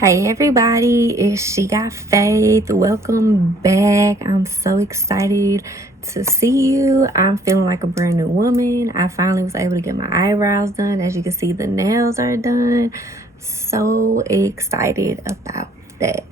Hey everybody, it's She Got Faith. Welcome back. I'm so excited to see you. I'm feeling like a brand new woman. I finally was able to get my eyebrows done. As you can see, the nails are done. So excited about that.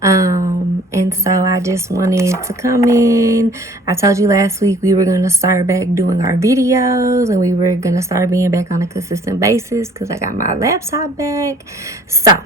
And so I just wanted to come in. I told you last week we were going to start back doing our videos and we were going to start being back on a consistent basis because I got my laptop back. So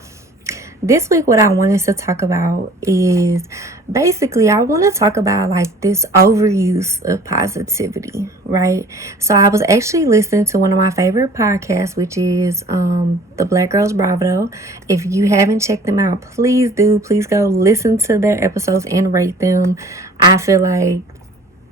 this week, what I wanted to talk about is basically I want to talk about like this overuse of positivity, right? So I was actually listening to one of my favorite podcasts, which is the Black Girls Bravo. If you haven't checked them out, please do. Please go listen to their episodes and rate them. I feel like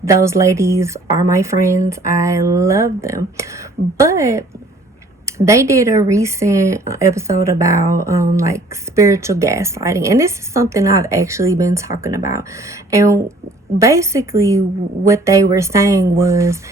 those ladies are my friends. I love them. But they did a recent episode about like spiritual gaslighting, and this is something I've actually been talking about. And basically what they were saying was,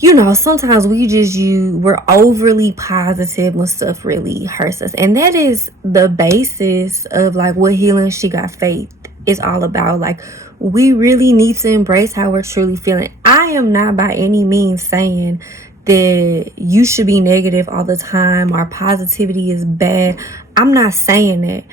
sometimes we're overly positive when stuff really hurts us, and that is the basis of like what Healing She Got Faith is all about. Like, we really need to embrace how we're truly feeling. I am not by any means saying that you should be negative all the time or positivity is bad. I'm not saying that.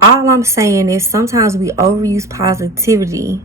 All I'm saying is sometimes we overuse positivity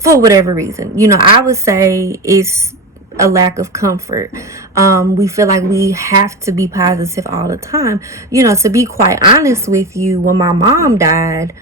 for whatever reason. I would say it's a lack of comfort. We feel like we have to be positive all the time. To be quite honest with you, when my mom died,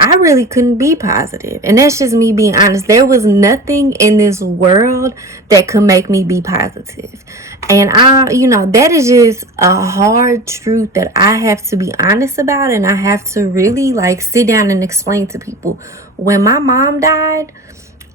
I really couldn't be positive. And that's just me being honest. There was nothing in this world that could make me be positive. And that is just a hard truth that I have to be honest about. And I have to really like sit down and explain to people. When my mom died,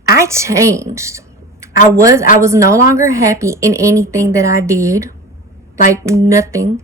I changed. I was no longer happy in anything that I did. Like nothing.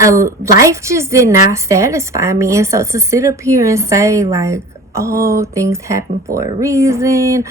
Life just did not satisfy me. And so to sit up here and say like, oh, things happen for a reason,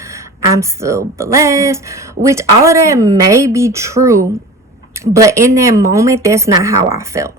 I'm still blessed, which all of that may be true, but in that moment, that's not how I felt.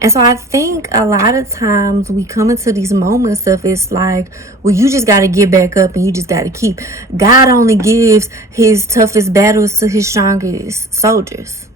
And so I think a lot of times we come into these moments of it's like, well, you just got to get back up and you just got to keep. God only gives his toughest battles to his strongest soldiers.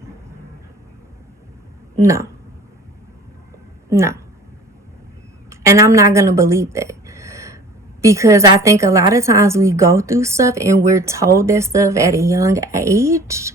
No. And I'm not going to believe that. Because I think a lot of times we go through stuff and we're told that stuff at a young age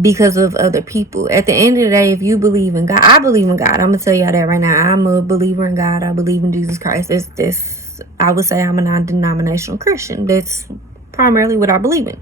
because of other people. At the end of the day, if you believe in God, I believe in God. I'm going to tell y'all that right now. I'm a believer in God. I believe in Jesus Christ. I would say I'm a non-denominational Christian. That's primarily what I believe in.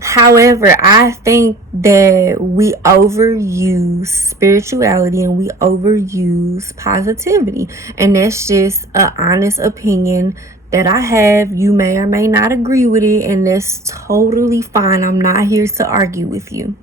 However, I think that we overuse spirituality and we overuse positivity. And that's just an honest opinion that I have. You may or may not agree with it, and that's totally fine. I'm not here to argue with you.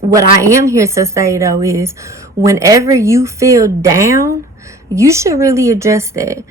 What I am here to say, though, is whenever you feel down, you should really address that.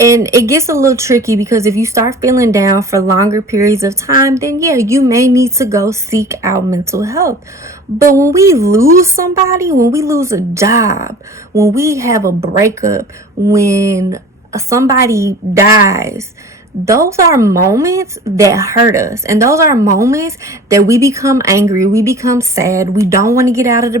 And it gets a little tricky because if you start feeling down for longer periods of time, then yeah, you may need to go seek out mental health. But when we lose somebody, when we lose a job, when we have a breakup, when somebody dies, those are moments that hurt us. And those are moments that we become angry, we become sad, we don't want to get out of the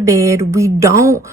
bed, we don't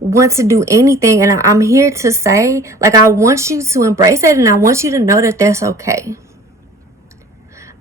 want to do anything. And I'm here to say, like, I want you to embrace it, and I want you to know that that's okay.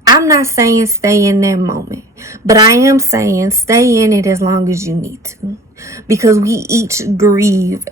I'm not saying stay in that moment, but I am saying stay in it as long as you need to, because we each grieve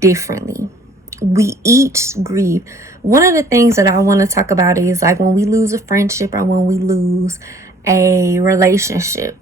differently. We each grieve. One of the things that I want to talk about is like when we lose a friendship or when we lose a relationship.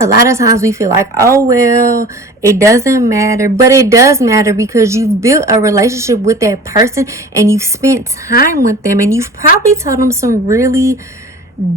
A lot of times we feel like, oh, well, it doesn't matter. But it does matter because you've built a relationship with that person and you've spent time with them and you've probably told them some really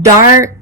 dark,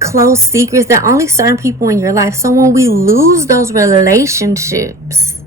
close secrets that only certain people in your life. So when we lose those relationships,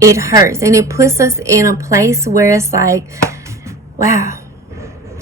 it hurts and it puts us in a place where it's like, wow,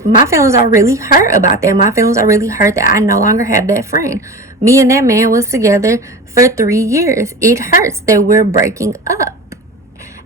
My feelings are really hurt about that. My feelings are really hurt that I no longer have that friend. Me and that man was together for 3 years. It hurts that we're breaking up.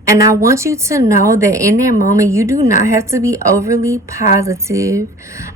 And I want you to know that in that moment, you do not have to be overly positive.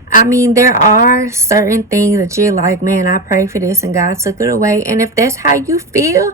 I mean, there are certain things that you're like, man, I prayed for this and God took it away. And if that's how you feel,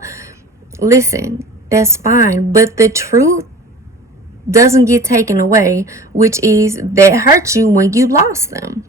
listen, that's fine. But the truth doesn't get taken away, which is that hurt you when you lost them.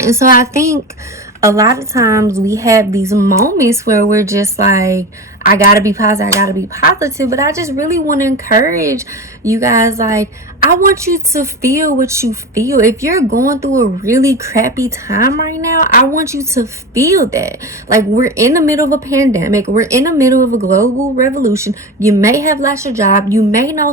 And so I think a lot of times we have these moments where we're just like, I gotta be positive, but I just really want to encourage you guys. Like, I want you to feel what you feel. If you're going through a really crappy time right now, I want you to feel that. Like, we're in the middle of a pandemic, we're in the middle of a global revolution. You may have lost your job, you may know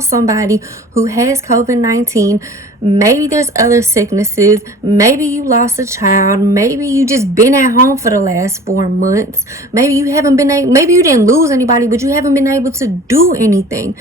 somebody who has COVID-19. Maybe there's other sicknesses. Maybe you lost a child. Maybe you just been at home for the last 4 months. Maybe you haven't been able, maybe you didn't lose anybody, but you haven't been able to do anything.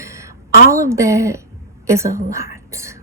All of that is a lot.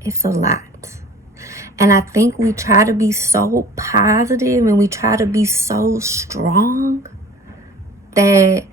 It's a lot. And I think we try to be so positive and we try to be so strong that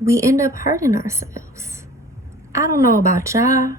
we end up hurting ourselves. I don't know about y'all,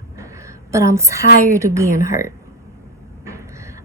but I'm tired of being hurt.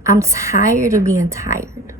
I'm tired of being tired.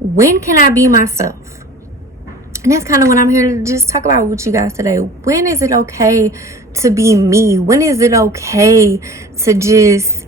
When can I be myself? And that's kind of what I'm here to just talk about with you guys today. When is it okay to be me? When is it okay to just,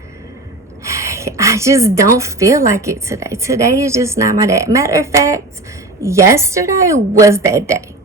I just don't feel like it today. Today is just not my day. Matter of fact, yesterday was that day.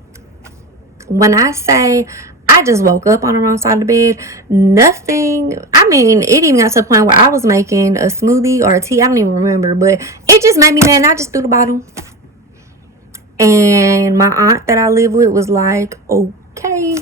When I say I just woke up on the wrong side of the bed, nothing, I mean, it even got to the point where I was making a smoothie or a tea, I don't even remember, but it just made me mad and I just threw the bottle. And my aunt that I live with was like, okay,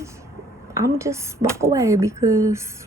I'm just walk away because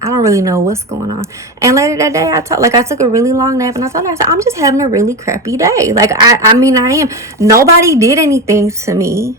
I don't really know what's going on. And later that day, I took a really long nap and I told her, I said, I'm just having a really crappy day. Like, I mean, I am. Nobody did anything to me.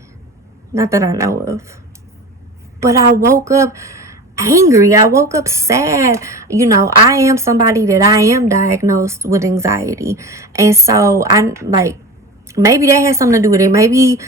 Not that I know of. But I woke up angry. I woke up sad. You know, I am somebody that I am diagnosed with anxiety. And so I like, maybe that has something to do with it. Maybe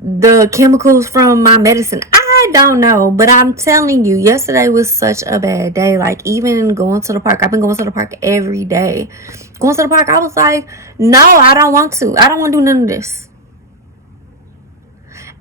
the chemicals from my medicine. I don't know. But I'm telling you, yesterday was such a bad day. Like, even going to the park. I've been going to the park every day. Going to the park, I was like, no, I don't want to. I don't want to do none of this.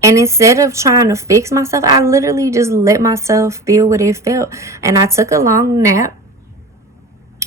And instead of trying to fix myself, I literally just let myself feel what it felt. And I took a long nap.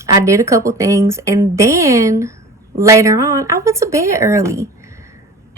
I did a couple things. And then later on, I went to bed early.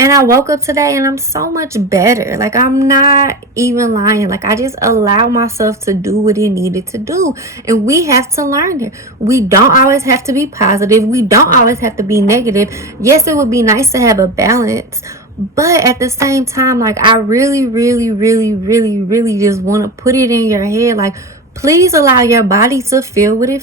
And I woke up today and I'm so much better. Like, I'm not even lying. Like, I just allowed myself to do what it needed to do. And we have to learn it. We don't always have to be positive. We don't always have to be negative. Yes, it would be nice to have a balance. But at the same time, like, I really, really, really, really, really just want to put it in your head. Like, please allow your body to feel what it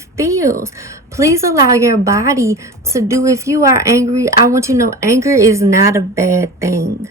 feels. Please allow your body to do. If you are angry, I want you to know anger is not a bad thing.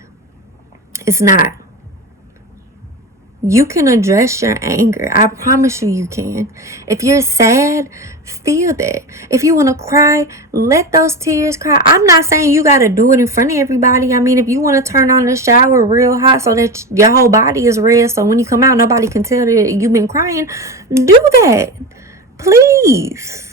It's not. You can address your anger. I promise you, you can. If you're sad, feel that. If you want to cry, let those tears cry. I'm not saying you got to do it in front of everybody. I mean, if you want to turn on the shower real hot so that your whole body is red, so when you come out, nobody can tell that you've been crying, do that. Please.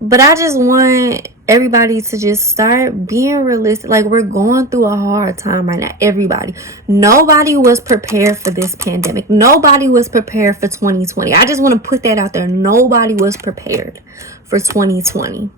But I just want everybody to just start being realistic. Like, we're going through a hard time right now. Everybody. Nobody was prepared for this pandemic. Nobody was prepared for 2020. I just want to put that out there. Nobody was prepared for 2020.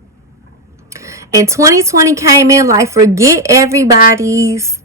And 2020 came in like, forget everybody's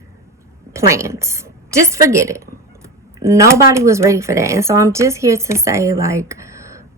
plans. Just forget it. Nobody was ready for that. And so I'm just here to say, like,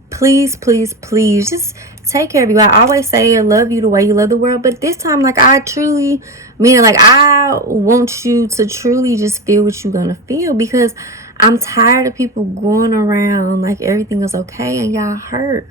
please, please, please, just take care of you. I always say I love you the way you love the world, but this time, like, I truly mean it. Like, I want you to truly just feel what you're gonna feel, because I'm tired of people going around like everything is okay and y'all hurt.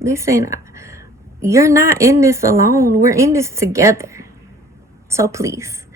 Listen, you're not in this alone. We're in this together. So please,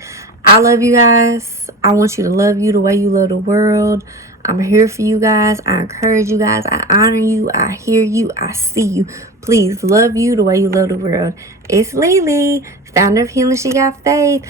I love you guys. I want you to love you the way you love the world. I'm here for you guys. I encourage you guys. I honor you. I hear you. I see you. Please love you the way you love the world. It's Lily, founder of Healing She Got Faith.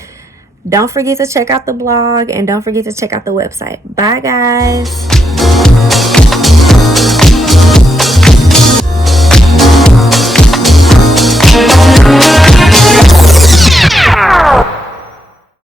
Don't forget to check out the blog and don't forget to check out the website. Bye, guys.